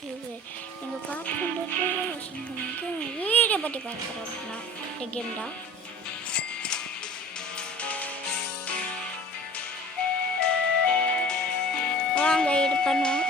நீங்கள் பார்த்துட்டு வீடியோ பற்றி பார்க்குறோம் அப்படின்னா இந்த கேம் தான். வாங்க இது பண்ணுவோம்.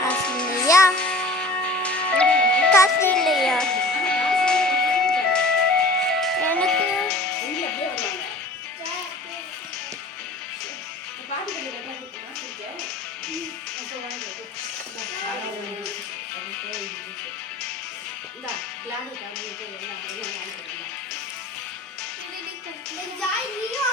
காசு இல்லையா? காசு இல்லையா?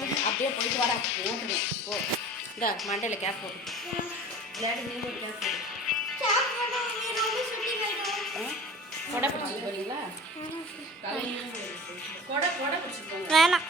எனக்கு அப்படியே போயிட்டு வாடா ஓட்டுவேன். போ இந்த மண்டையில் கேப் போட்டு விளையாடி நீ ஒரு கேப் போட்டு கொடை பிடிச்சிட்டு போறீங்களா? கொடை பிடிச்சிட்டு போங்க. வேணாம்.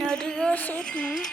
நிறைய சேர்க்கணும்.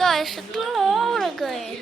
Guys, it's all good.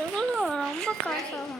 எவ்வளோ ரொம்ப காசாக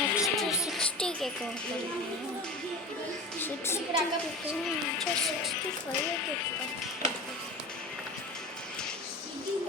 நெக்ஸ்ட்டு 60 கேட்கும். 65 கேட்கும்.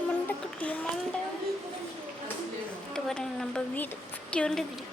மண்டை குட்டி மண்டை பாருங்க நம்ம வீடு வந்துக்குது.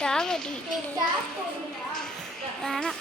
தாவடி வேணாம்.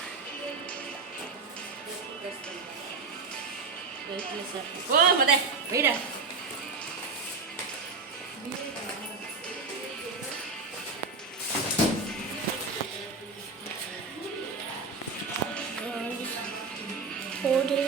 ஓடு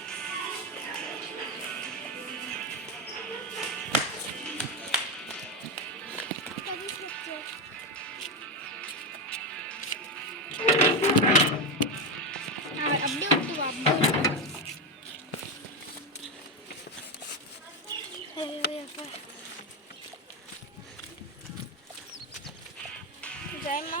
ஜெயமா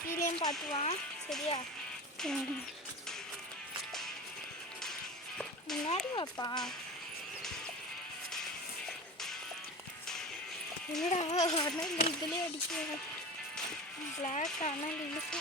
கீழேயும் பார்த்துவா. சரியா? முன்னாடி வாப்பா. என்னடா ஆனால் இதுலேயே அடிக்க பிளாக் ஆனால் இழுக்கு.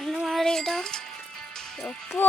அந்த மாதிரி தான் எப்போ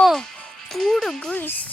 பூடு குயிஸ்.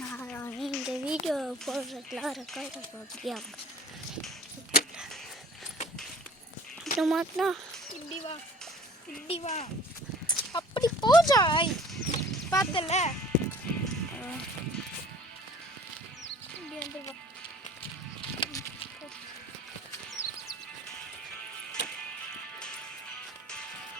நான் இந்த வீடியோ போடுறதுலாம் ரெக்கார்ட் அப்படியா இந்த மாதிரினா இப்படி வா அப்படி போஜாய் பார்த்தல இப்படி வந்து வா.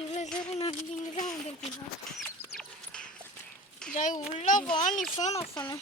இவ்வளோ தூரம் நான் இங்கே தான் வந்துருக்கேன். ஜாய் உள்ளே வா. நீ ஃபோன் ஆஃப் பண்ணு.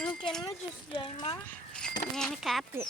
உனக்கு என்ன ஜூஸ் ஜாய்மா? எனக்கு ஆப்பிள்.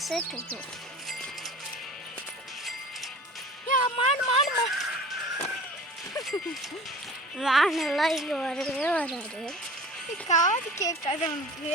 அசட்டு மானெல்லாம் இங்கே வரவே வராது. காது கேட்காது உனக்கு.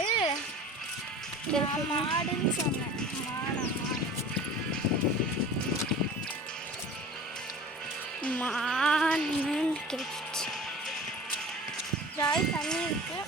மாடுன்னு சொன்னேன். மாடுன்னு கேட்டுச்சு. ஜாய் தண்ணி இருக்கு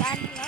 பேட்டில்.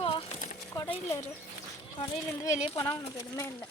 வா கொடையில் இரு. கொடையிலேருந்து வெளியே போனால் உனக்கு எதுவுமே இல்லை.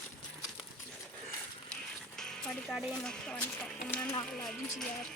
படி கடையை மட்டும் வந்துட்டோம். இன்னும் 4 5 6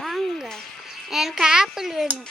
வாங்க. எனக்கு ஆப்பிள் வேணும்.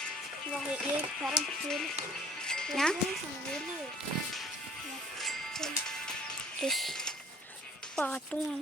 பாட்டும்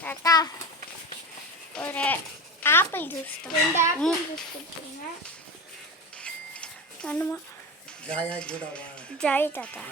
தாத்தா ஒரு ஆப்பிள் ஜூஸ் தான். 2 ஆப்பிள் ஜூஸ் கொடுத்துருங்க. வேணுமா? ஜாய் தாத்தா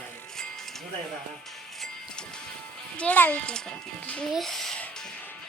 ஜீடா வீட்டில் இருக்கிறேன். ஜூஸ்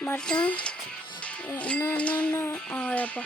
மட்டும் என்னென்ன ஆப்பா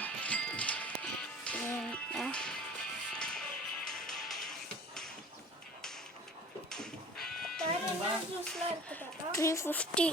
350.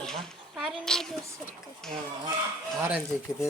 வேறு என்ன ஜூஸ் இருக்கு? ஆரஞ்சு இருக்குது.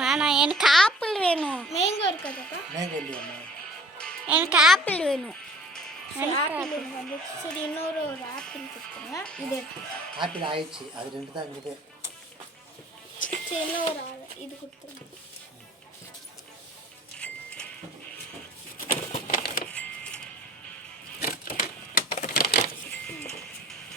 வேணாம், எனக்கு ஆப்பிள் வேணும். மேங்கோ இருக்காதாக்கா? மேங்கோ இல்லையாம்மா? எனக்கு ஆப்பிள் வேணும். ஆப்பிள் வந்து சரி, இன்னொரு ஆப்பிள் கொடுத்துருங்க. இது ஆப்பிள் ஆயிடுச்சு, அது 2 தான் இருக்குது. சரி, இன்னொரு இது கொடுத்துருங்க.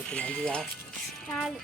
எத்தனை 5யா? 4.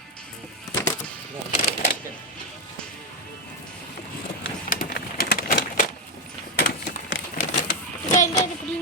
இது பிடி.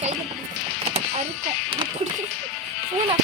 கையில் பிடி. அறுக்கும் பூனை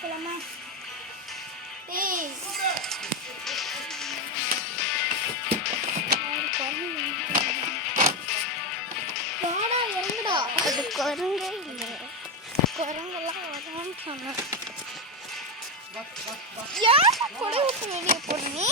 போலாமா? அது குரங்கே இல்லை. குரங்கெல்லாம் வரும்னு சொன்னேன். ஏன் கொடை விட்டு வெளியே போடு நீ?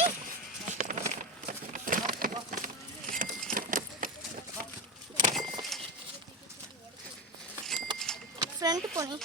ஃப்ரெண்ட் போனி.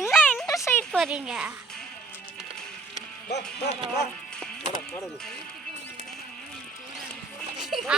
என்ன இந்த சைட் போறீங்க?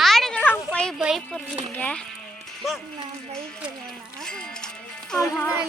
ஆடுகளும் போய் பயப்படுறீங்க. நான் பயப்படுறேன்னா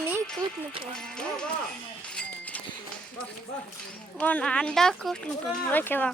நீ கூட்டின்னு போங்க. ஓ, நான் தான் கூட்டின்னு போங்க. ஓகேவா?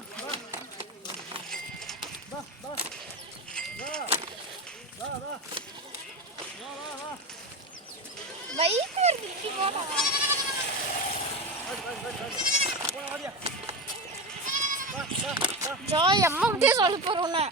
ஜாய் அம்மா விட்டே சொல்ல போறோன்னு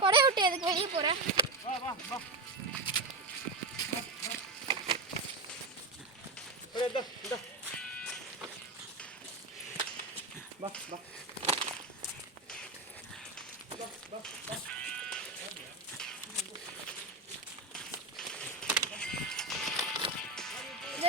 கொடையை விட்டு எதுக்கு வெளியே போறேன்?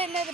என்னது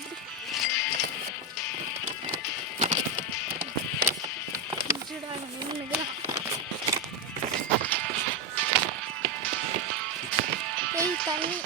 தண்ணி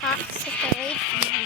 காசு வெயிட் பண்ணி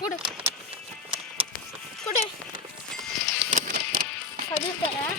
கொடு கொடு அது தரேன்.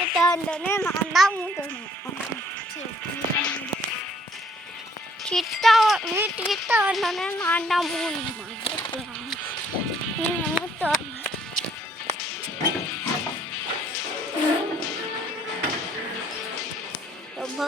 ஊட்டாண்டனே நான் தான் ஊட்டணும். சரி கிட்ட வீட்டுக்கிட்ட வந்தோடனே நான் தான் மூடணுமா? நீங்கள் ஊட்டணும். ரொம்ப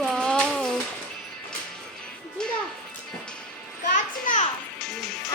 வாவ் காய்ச்சலா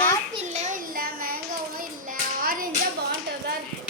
ஆப்பிளும் இல்லை மேங்கோவும் இல்லை ஆரஞ்சா பாண்டோ தான் இருக்கு.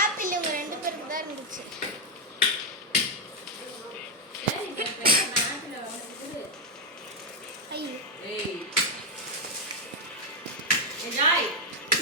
ஆப்பிள் இவங்க 2 பேருக்கு தான் இருந்துச்சு.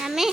Mummy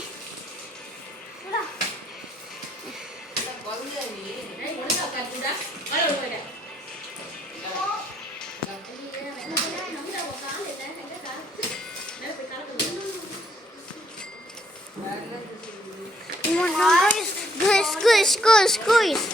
squeeze.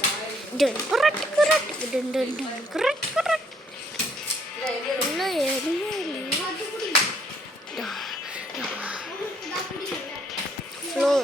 Dun kurat. Dun kurat. Lo ya ini. Floor.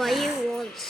By walls.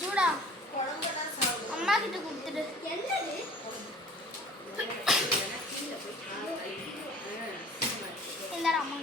Judah அம்மா கிட்ட கொடுத்துடு. என்னது இந்தாடா அம்மா.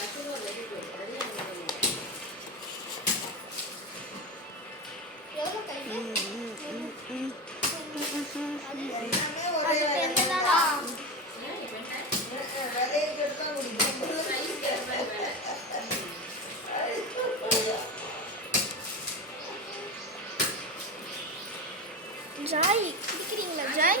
ஜாய் குடிக்கிறீங்களா? ஜாய்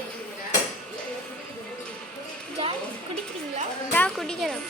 குடிக்கிறீங்களா? நான் குடிக்கிறேன்.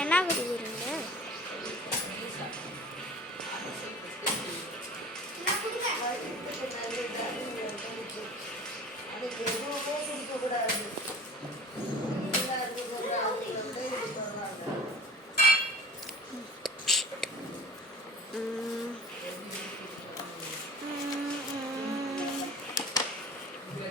என்ன குடிக்கிறீங்க?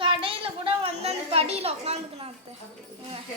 கடையில் கூட வந்து அந்த படியில் உட்காந்துக்கணும்.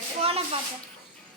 ஃபோனை பார்த்தேன்.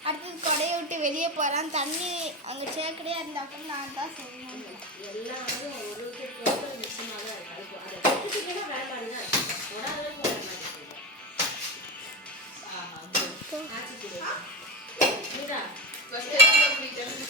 அடுத்தது கொடையை விட்டு வெளியே போகிறான். தண்ணி அங்கே சேக்கடையாக இருந்தால் நான் தான் சொல்லணும்.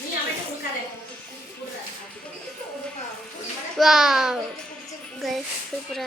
நீ அவன் வாவ் கைஸ் சூப்பரா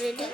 ரெடி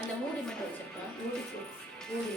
அந்த மூடி மட்டும் வச்சிருக்கோம். மூடி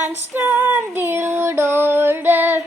and standing older.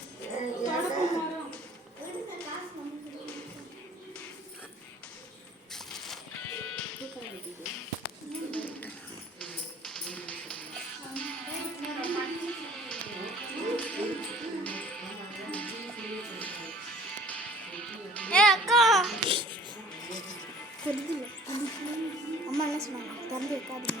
அம்மா என்ன சொன்னாங்க தம்பி வைக்காதீங்க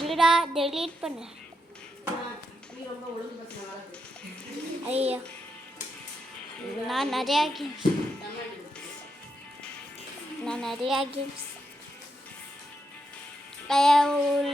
கீழே delete பண்ணு ஐயோ நான் நிறையா games I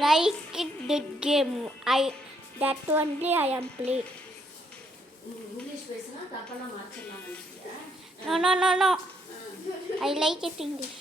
like it that game that only I am playing. English பேசினா தப்பெல்லாம் மாற்றலாம் நினைச்சியா? No. I like it English.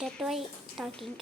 That's why talking.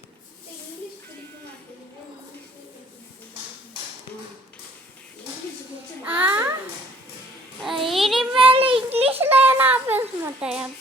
இனிமேல் இங்கிலீஷில் நான் பேச மாட்டேன்.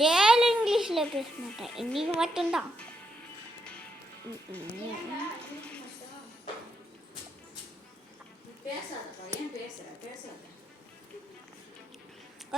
டெய்லி இங்கிலீஷில் பேச மாட்டேன். இன்னைக்கு மட்டும்தான்.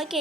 ஓகே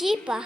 ஜீப்பா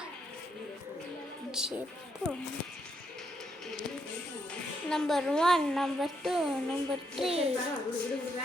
ஜீப்பு நம்பர் 1 நம்பர் 2 நம்பர் 3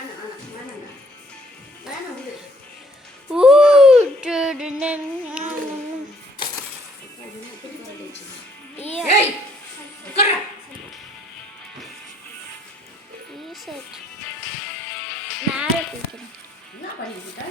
வைக்கிறேன். என்ன பண்ணிக்கிட்டா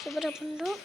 சுப்ரமணியம்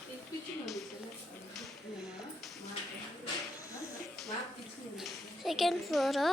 செகண்ட் ஃப்ளோரா?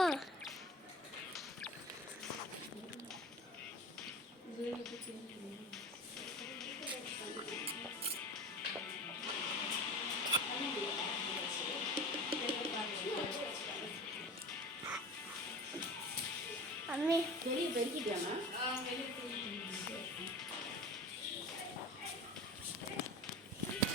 அம்மி பெரிய பெருக்கிட்டியாமா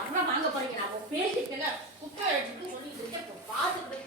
அம்மா வாங்க போறீங்க நான் பேசிக்கல குப்பை எடுத்துட்டு சொல்லிட்டு இருக்கேன் பார்த்துட்டு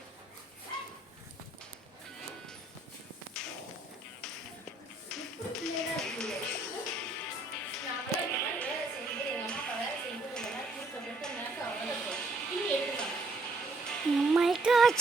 Oh my God!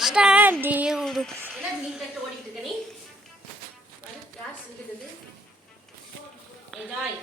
Stand you. என்ன நீ கட்ட ஓடிட்டு இருக்க நீ யார் சிரிக்குது என்ஜாய்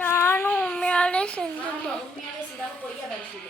நானும் உண்மையாலே செஞ்சேன். உண்மையாவே சிந்தாம பொய்யா பேசுது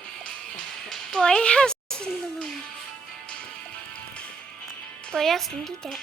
பொய்யா செஞ்சிட்டேன்.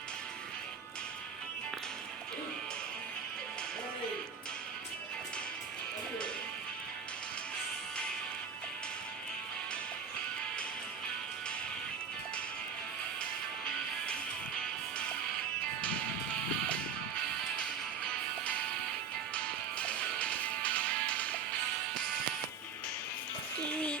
TV.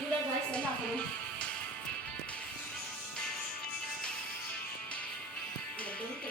இந்த வாய்ஸ் எல்லாம் ஆகணும் இந்த பெல்ட்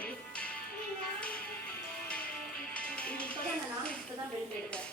இப்போதான் நானும் இப்போதான் பெல்ட் எடுக்கிறேன்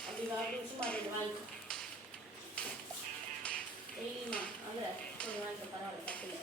அப்படி வாங்கி சும்மா ரெண்டு வாங்கி தெரியுமா அதில் ஒரு வாங்கிக்க பரவாயில்ல தப்பில்லை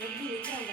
எப்படி இருக்கிறாங்க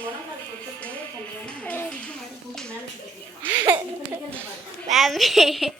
உடம்பாடு கொடுத்து ப்ரேயர் பண்ணுறேன்னா ஃப்ரிட்ஜு மாதிரி தூக்கி மேலே Baby.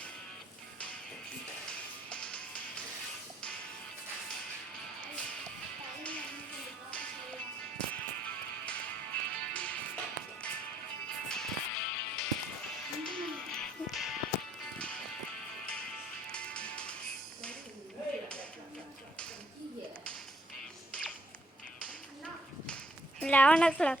11 o'clock.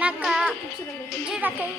Naka, jirakai.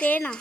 Pena.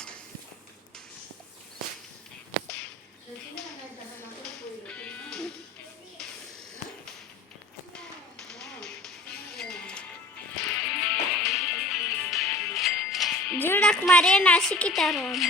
ஜூடாக் மாதிரியே நசுக்கி தருவாங்க.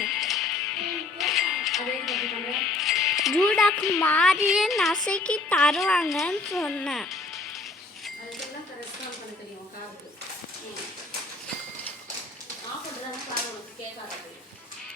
ஜூடாக் மாதிரியே நசுக்கி தருவாங்கன்னு சொன்னேன்.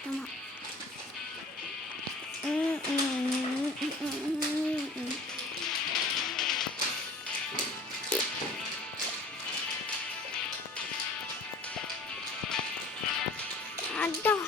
ஆமாம். அதான்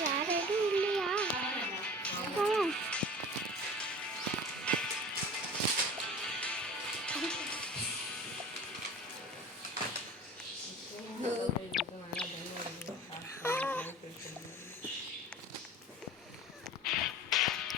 வேற எதுவும் இல்லையா?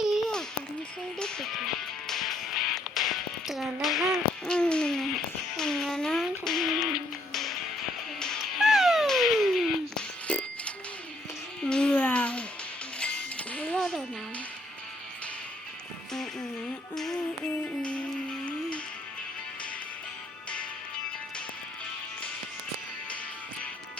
ஐயோ அந்த சைடே போய்க்கலாம்.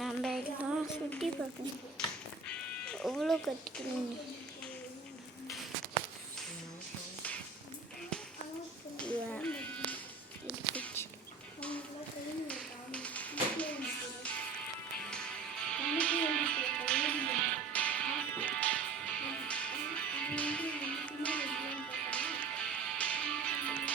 நம்ம இதெல்லாம் சுற்றி பார்க்கணும். எவ்வளோ கட்டிக்கணும்.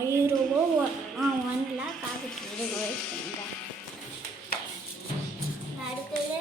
₹1 lakh ஆகுது. அடுத்தது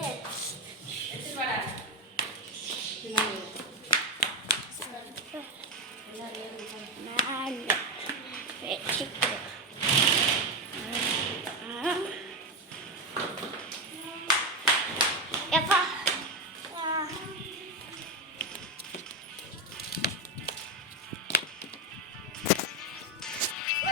எப்பா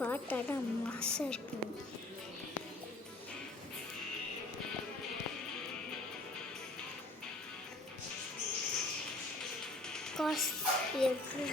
பார்த்தாடா மாசாக இருக்கும். காசு எவ்வளோ?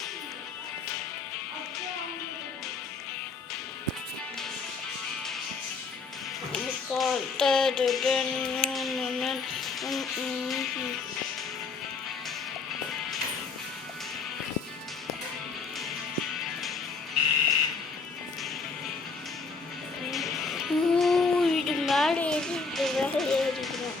இது மேலே ஏறி வேலை ஏறிடுவேன்.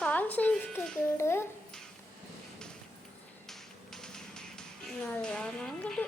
கால் சைஸ்க்கு கேடு நல்லா நாங்கள்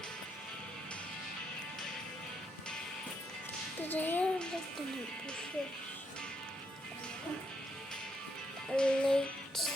Let's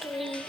tree.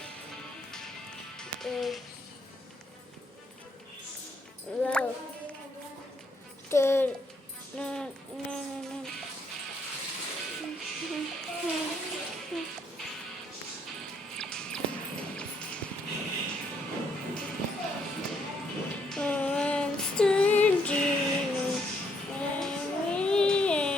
Wow.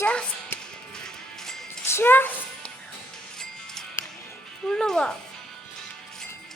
Just உள்ளவா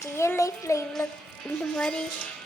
ரியல் லைஃப்பில் இவ்வளோ இந்த மாதிரி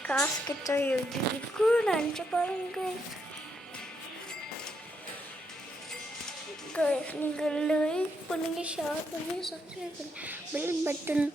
காசு கிட்ட எப்படி இருக்குன்னு நினச்சி பாருங்க. நீங்கள் லைக் பண்ணுங்கள், ஷேர் பண்ணுங்கள், சப்ஸ்கிரைப் பண்ணுங்கள், பெல் பட்டன்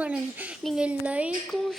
பண்ணுங்கள். நீங்கள் லைக்கும்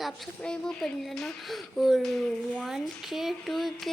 சப்ஸ்கிரைபும் பண்ணலன்னா ஒரு 1K 2K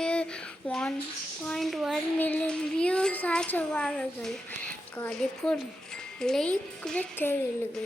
1.1 மில்லியன் வியூஸ் ஆச்சும் வாங்க. அதே போல் லைக் கூட தேவையில்லை.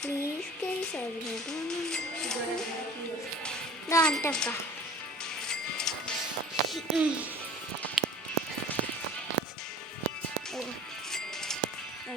ப்ளீஸ் கைஸ் நான் வந்துட்டேன்ப்பா.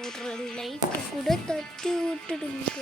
ஒரு லைக் கூட தட்டி விட்டுடுங்க.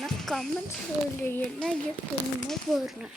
நான் கமெண்ட்ஸில் என்ன எப்போதுமோ போடுறேன்.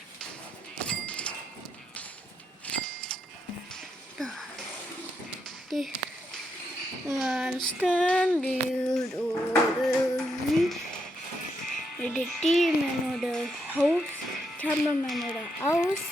டீமேனோட ஹவுஸ், கேமராமேனோட ஹவுஸ்,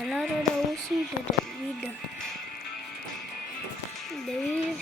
எல்லாரோட ஹவுஸும் வீடு. இந்த வீடு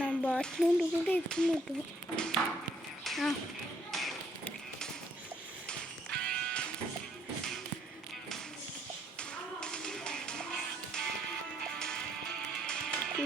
நான் பாத்ரூம் கூட இருக்க மாட்டோம்.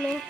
Look.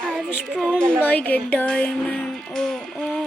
I was strong like a diamond. Oh,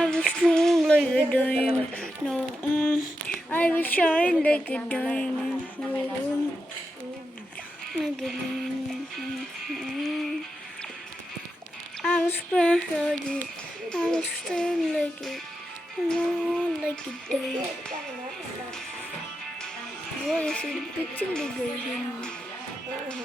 I was strong like a diamond. No, I will shine like a diamond. Like a diamond. I will spread it. I will stand like it. Like a diamond. Boys, இது பிச்சுடுங்க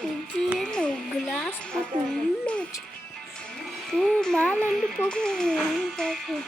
இது என்ன class போட்டு உள்ள வச்சு மேலேருந்து போகும் பார்க்கும்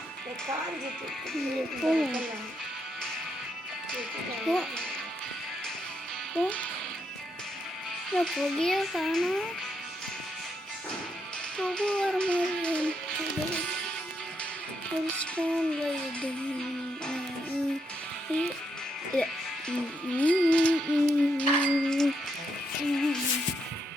புகையே காணும் புகை வர மாதிரி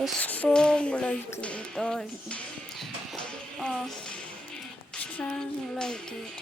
strong like it strong like it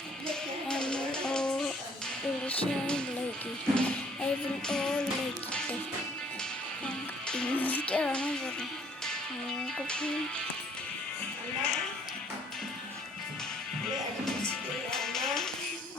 it is strong like it I will all like it இங்கே வேணாம் வரும்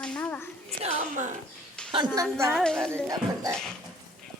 அண்ணாவா ஆமாம் அண்ணன் தான் என்ன பண்ண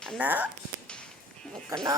அண்ணா முக்கண்ணா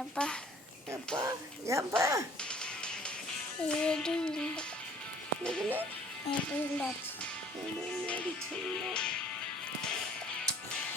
எப்பா எப்பா ஏன்பா எதுவும் இல்லை எதுவும் இல்லை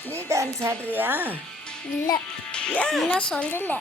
நீ டான்ஸ் ஆடுறியா இல்லை இன்னும் சொல்லல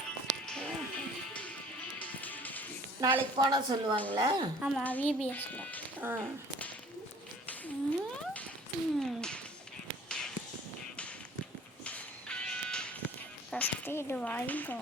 நாளைக்கு போனால் சொல்லுவாங்களே ஆமாம் விபிஎஸ்ல ஆ ஃபஸ்ட்டு இது வாங்கிக்கோ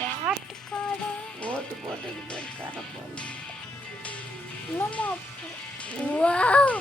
பாட்டு கார்டு ஓட்டு போட்டுக்கிட்டு இருக்கார போல இல்லைம்மா வாவ்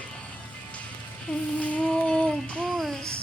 கூஸ்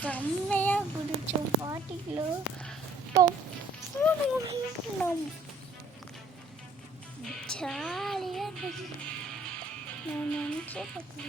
செம்மையாக குடித்தோம் பாட்டிக்கிலோ டொப்புன்னு ஜாலியாக இருந்துச்சு நான் நினச்சே பார்க்கல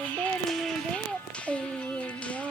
இது இருந்தது ஐயோ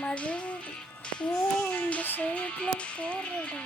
மறுபடியும் இந்த சைடில் போடுறடா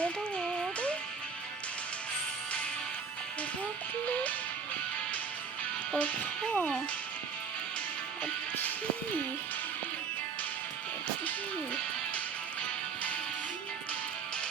ஓடு ஓடு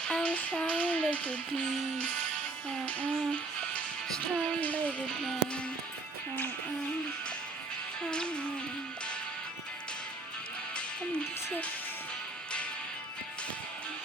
I'm strong like a bee. Strong like a man. I'm sick.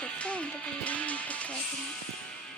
The phone that I want to cabinet.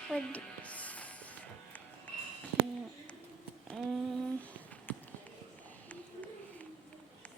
What this?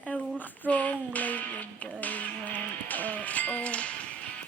I will strong like a diamond.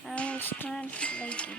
I will stand like a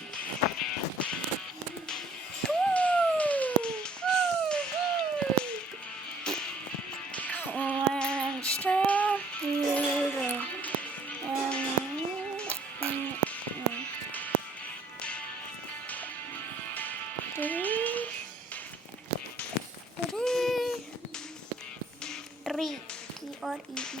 Tree, T-R-E-E.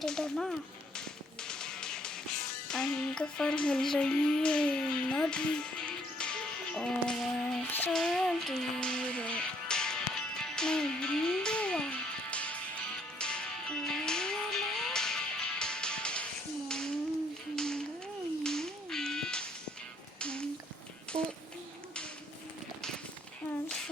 Didama. Anger for not oh, Santiro.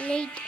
Late.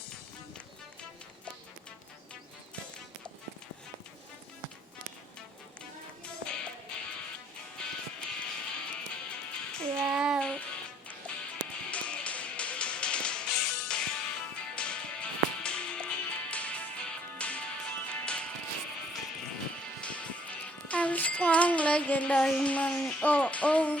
I'm strong like a diamond. Oh, oh,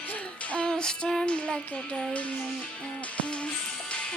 I'm strong like a diamond. Oh, oh,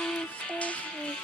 I'm so sweet.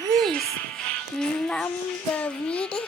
Guys, நம்ம வீடு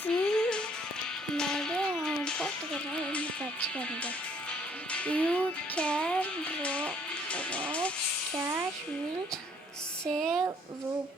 full பார்த்துக்கோங்க. You can rob cash means save robbed.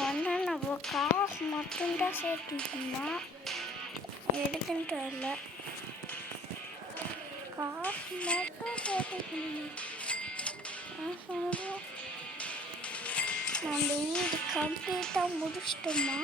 வந்து நம்ம காசு மட்டும்தான் சேர்த்துக்கணுமா எடுத்துட்டு வரல காசு மட்டும் சேர்த்துக்கணும். நம்ம வீடு கம்ப்ளீட்டாக முடிச்சிட்டோமா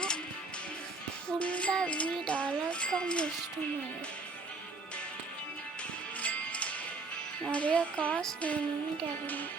ஃபுல்லாக வீடு அழகாக முடிச்சிட்டோமா நிறைய காசு வேணும்னு கேட்கணும்.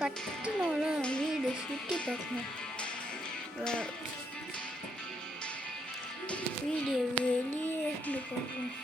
கட்டணும்ல வீடு சுற்றி பார்க்கணும். வீடு வெளியே இருந்து பார்க்கணும்.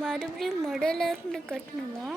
மறுபடியும் முதல்ல இருந்து கட்டணுமா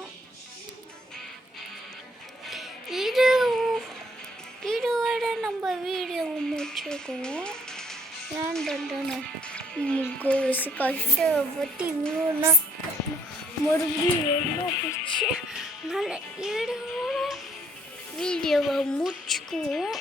இதோட நம்ம வீடியோவை முடிச்சுக்குவோம். ஏன் கஷ்டப்பட்டு இவ்வளோனா மறுபடியும் எவ்வளோ போச்சு. அதனால் இதோட வீடியோவை முடிச்சுக்குவோம்.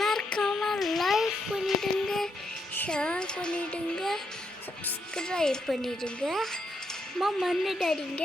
மறக்காமல் லைக் பண்ணிவிடுங்க, ஷேர் பண்ணிவிடுங்க, சப்ஸ்கிரைப் பண்ணிவிடுங்க, மறந்துடாதீங்க.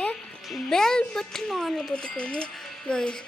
பெல் பட்டன் ஆனில் போட்டுக்கோங்க கைஸ்.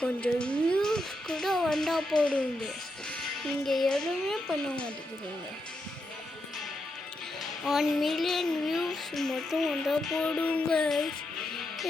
கொஞ்சம் வியூஸ் கூட வந்தால் போடுங்க. நீங்கள் எதுவுமே பண்ண மாட்டேங்கிறீங்க. 1 million வியூஸ் மட்டும் வந்தால் போடுங்க.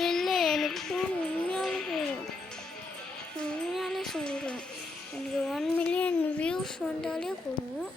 இல்லை எனக்கு உண்மையாலே சொல்கிறேன், எனக்கு 1 million வியூஸ் வந்தாலே போதும்.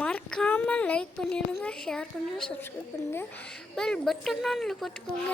மறக்காமல் லைக் பண்ணிடுங்க, ஷேர் பண்ணுங்கள், சப்ஸ்கிரைப் பண்ணுங்கள், பெல் பட்டன் ஆனில் போட்டுக்கோங்க.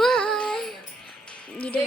பாய். இது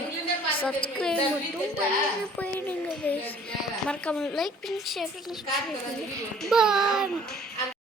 சப்ஸ்கிரைப் மட்டும் பண்ணி போயிடுங்க கைஸ். மறக்காமல் லைக் பண்ணி ஷேர் பண்ணி சப்ஸ்கிரைப் பண்ணுங்கள். பாய்.